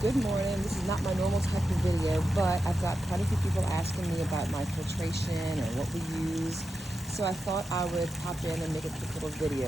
Good morning. This is not my normal type of video, but I've got quite a few people asking me about my filtration or what we use. So I thought I would pop in and make a quick little video.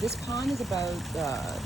This pond is about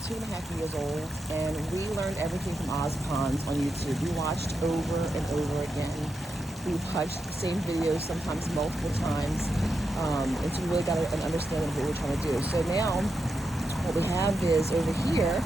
2.5 years old, and we learned everything from Oz Ponds on YouTube. We watched over and over again. We watched the same videos, sometimes multiple times, and so we really got an understanding of what we're trying to do. So now, what we have is over here,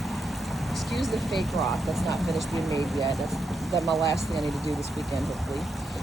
excuse the fake rock that's not finished being made yet. That's my last thing I need to do this weekend, hopefully.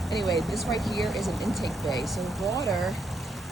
Anyway, this right here is an intake bay. So the water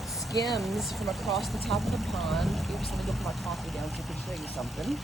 skims from across the top of the pond. Oops, let me get my coffee down so I can show you something.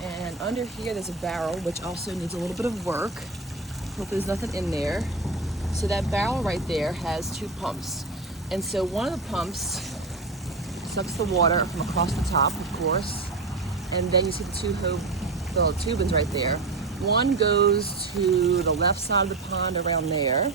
And under here there's a barrel, which also needs a little bit of work. Hopefully there's nothing in there. So that barrel right there has two pumps. And so one of the pumps sucks the water from across the top, of course. And then you see the tubings right there. One goes to the left side of the pond around there,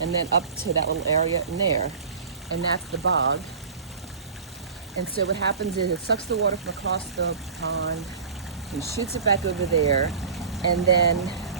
and then up to that little area in there, and that's the bog. And so what happens is it sucks the water from across the pond and shoots it back over there, and then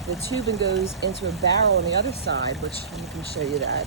the tubing goes into a barrel on the other side, which I can show you that.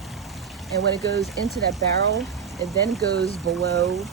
And when it goes into that barrel, it then goes below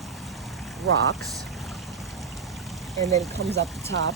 rocks, and then it comes up the top,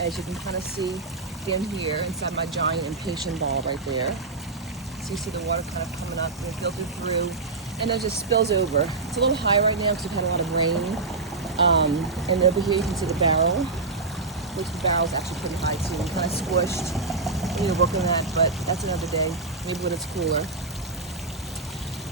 as you can kind of see in here inside my giant impatient ball right there. So you see the water kind of coming up and filtered through, and then it just spills over. It's a little high right now because we've had a lot of rain. And over here you can see the barrel, which the barrel's actually pretty high too. I'm kind of squished. I need to work on that, but that's another day, maybe when it's cooler.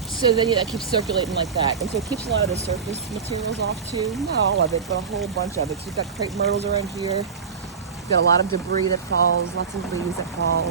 So then that keeps circulating like that. And so it keeps a lot of the surface materials off too. Not all of it, but a whole bunch of it. So you've got crepe myrtles around here. You've got a lot of debris that falls, lots of leaves that fall.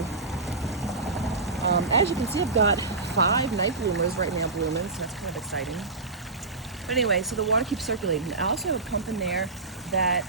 As you can see, I've got 5 night bloomers right now blooming, so that's kind of exciting. But anyway, so the water keeps circulating. I also have a pump in there that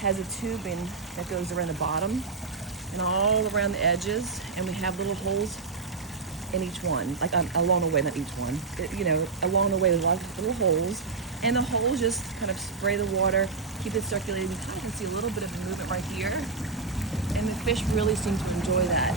has a tubing that goes around the bottom and all around the edges, and we have little holes in each one, like along the way, not each one, along the way there's a lot of little holes, and the holes just kind of spray the water, keep it circulating. You kind of can see a little bit of the movement right here, and the fish really seem to enjoy that.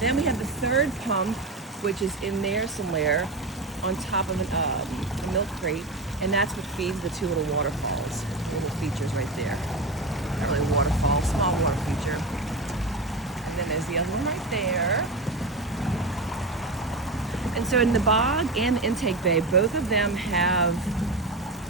Then we have the third pump, which is in there somewhere on top of a milk crate, and that's what feeds the 2 little waterfalls, little features right there. Not really waterfall, small water feature. And then there's the other one right there. And so in the bog and the intake bay, both of them have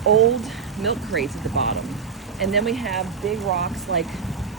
old milk crates at the bottom. And then we have big rocks, like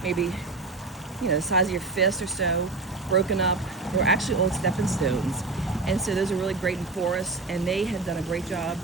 maybe, the size of your fist or so, broken up. They're actually old stepping stones. And so those are really great and porous, and they have done a great job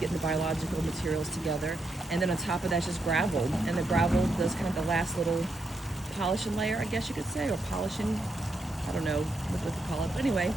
getting the biological materials together. And then on top of that's just gravel. And the gravel does kind of the last little polishing layer, I guess you could say, or polishing, I don't know what to call it. But anyway,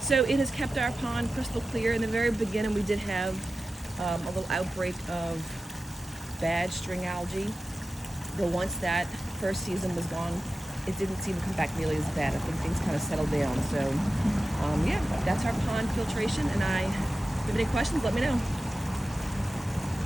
so it has kept our pond crystal clear. In the very beginning, we did have a little outbreak of bad string algae. But once that first season was gone, it didn't seem to come back nearly as bad. I think things kind of settled down. So, yeah, that's our pond filtration. And if you have any questions, let me know.